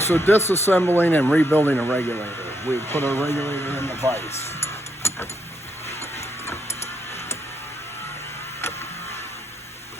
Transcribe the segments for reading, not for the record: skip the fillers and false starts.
So disassembling and rebuilding a regulator. We put a regulator in the vise.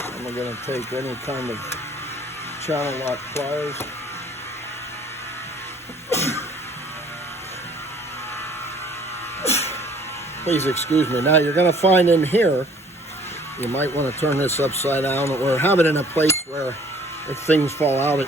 And we're going to take any kind of channel lock pliers. Please excuse me. Now you're going to find in here, you might want to turn this upside down or have it in a place where if things fall out,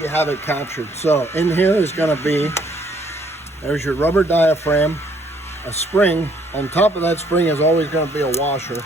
you have it captured. So in here is going to be, there's your rubber diaphragm, a spring. On top of that spring is always going to be a washer.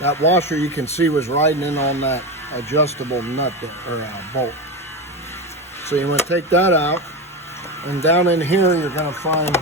That washer you can see was riding in on that adjustable nut or bolt. So you want to take that out, and down in here you're going to find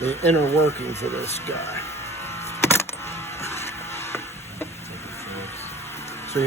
the inner workings of this guy. So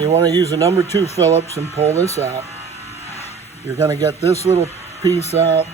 you want to use a number 2 Phillips and pull this out. You're going to get this little piece out.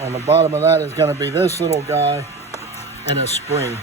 On the bottom of that is going to be this little guy and a spring.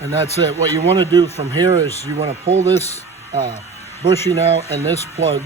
And that's it. What you want to do from here is you want to pull this bushing out and this plug,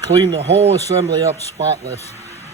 clean the whole assembly up spotless,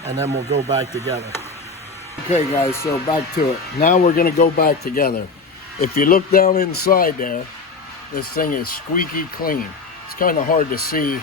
and then we'll go back together. Okay guys, so back to it. Now we're going to go back together. If you look down inside there, this thing is squeaky clean. It's kind of hard to see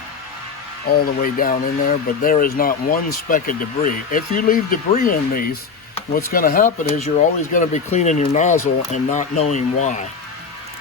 all the way down in there, but there is not one speck of debris. If you leave debris in these, what's going to happen is you're always going to be cleaning your nozzle and not knowing why.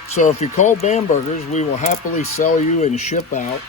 So if you call Bamberger's, we will happily sell you and ship out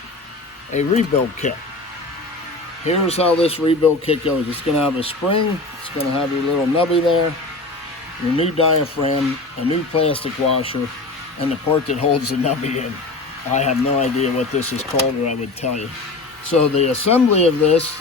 a rebuild kit. Here's how this rebuild kit goes. It's going to have a spring, it's going to have your little nubby there, your new diaphragm, a new plastic washer, and the part that holds the nubby in. I have no idea what this is called, or I would tell you. So the assembly of this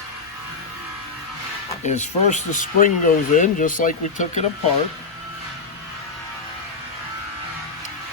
is first the spring goes in, just like we took it apart.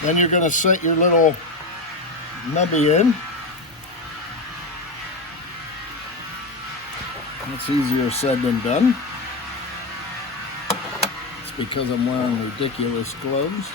Then you're going to set your little nubby in. It's easier said than done. It's because I'm wearing ridiculous gloves.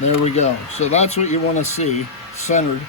There we go. So that's what you want to see, centered.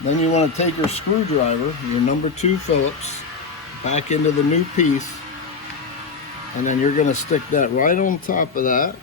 Then you want to take your screwdriver, your number 2 Phillips, back into the new piece, and then you're going to stick that right on top of that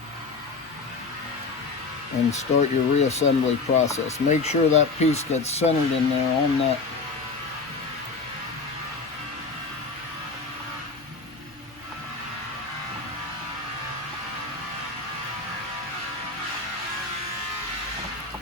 and start your reassembly process. Make sure that piece gets centered in there on that.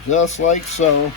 Just like so.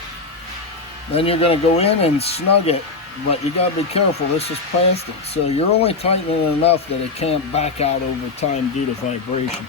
Then you're going to go in and snug it, but you got to be careful. This is plastic, so you're only tightening it enough that it can't back out over time due to vibration.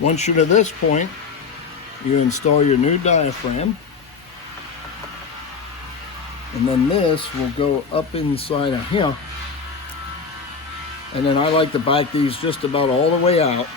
Once you're to this point, you install your new diaphragm, and then this will go up inside of here. And then I like to back these just about all the way out.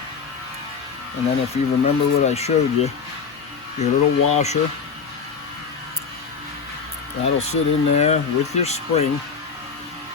And then if you remember what I showed you, your little washer, that'll sit in there with your spring.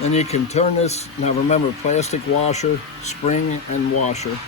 Then you can turn this, now remember, plastic washer, spring and washer.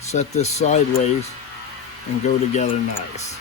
Set this sideways and go together nice.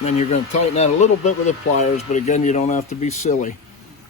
Then you're going to tighten that a little bit with the pliers, but again, you don't have to be silly.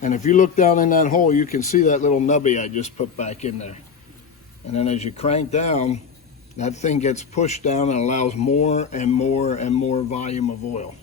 And if you look down in that hole, you can see that little nubby I just put back in there. And then as you crank down, that thing gets pushed down and allows more and more and more volume of oil.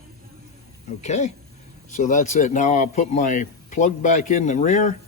Okay, so that's it. Now I'll put my plug back in the rear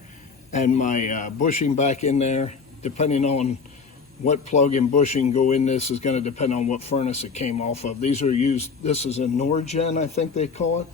and my bushing back in there. Depending on what plug and bushing go in this is going to depend on what furnace it came off of. These are used, this is a Norgen, I think they call it.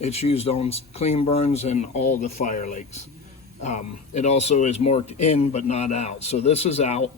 It's used on clean burns and all the Firelakes. It also is marked in but not out. So this is out.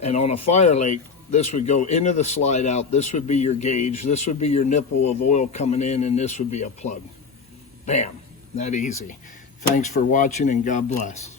And on a Firelake, this would go into the slide out. This would be your gauge. This would be your nipple of oil coming in, and this would be a plug. Bam, that easy. Thanks for watching, and God bless.